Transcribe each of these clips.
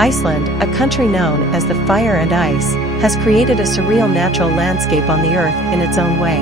Iceland, a country known as the Fire and Ice, has created a surreal natural landscape on the Earth in its own way.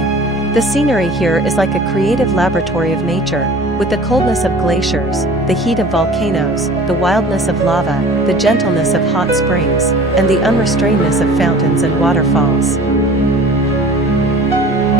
The scenery here is like a creative laboratory of nature, with the coldness of glaciers, the heat of volcanoes, the wildness of lava, the gentleness of hot springs, and the unrestrainedness of fountains and waterfalls.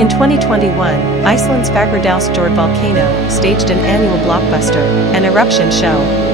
In 2021, Iceland's Fagradalsfjord volcano staged an annual blockbuster, an eruption show.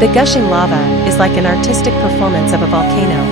The gushing lava is like an artistic performance of a volcano.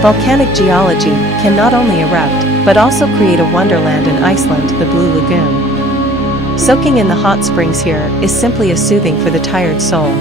Volcanic geology can not only erupt, but also create a wonderland in Iceland, the Blue Lagoon. Soaking in the hot springs here is simply as soothing for the tired soul.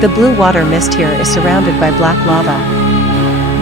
The blue water mist here is surrounded by black lava.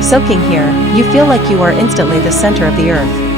Soaking here, you feel like you are instantly the center of the earth.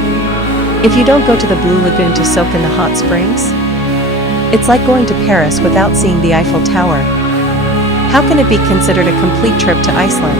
If you don't go to the Blue Lagoon to soak in the hot springs, it's like going to Paris without seeing the Eiffel Tower. How can it be considered a complete trip to Iceland?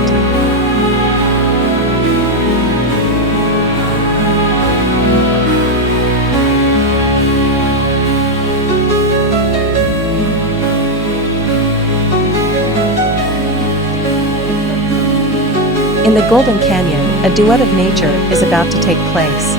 In the Golden Canyon, a duet of nature is about to take place.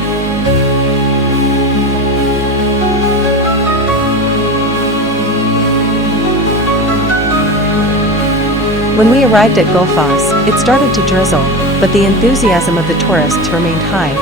When we arrived at Gullfoss, it started to drizzle, but the enthusiasm of the tourists remained high.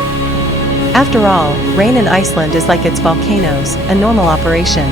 After all, rain in Iceland is like its volcanoes, a normal operation.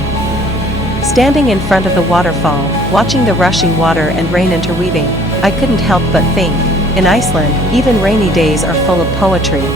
Standing in front of the waterfall, watching the rushing water and rain interweaving, I couldn't help but think, in Iceland, even rainy days are full of poetry.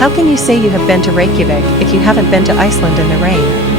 How can you say you have been to Reykjavik if you haven't been to Iceland in the rain?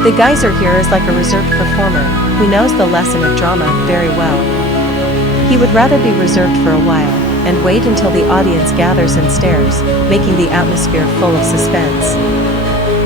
The geyser here is like a reserved performer, who knows the lesson of drama very well. He would rather be reserved for a while, and wait until the audience gathers and stares, making the atmosphere full of suspense.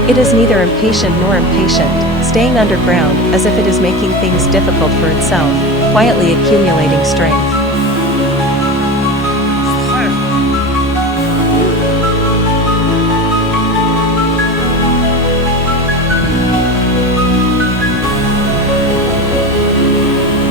It is neither impatient nor impatient, staying underground as if it is making things difficult for itself, quietly accumulating strength.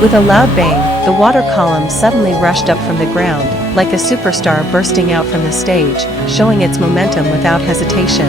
With a loud bang, the water column suddenly rushed up from the ground, like a superstar bursting out from the stage, showing its momentum without hesitation.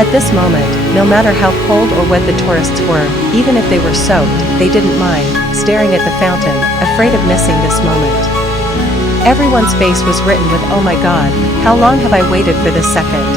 At this moment, no matter how cold or wet the tourists were, even if they were soaked, they didn't mind, staring at the fountain, afraid of missing this moment. Everyone's face was written with "Oh my God, how long have I waited for this second?"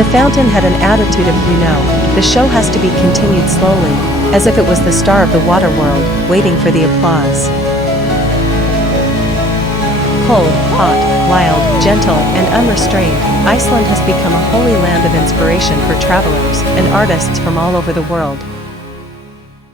The fountain had an attitude of the show has to be continued slowly, as if it was the star of the water world, waiting for the applause. Cold, hot, wild, gentle, and unrestrained, Iceland has become a holy land of inspiration for travelers and artists from all over the world.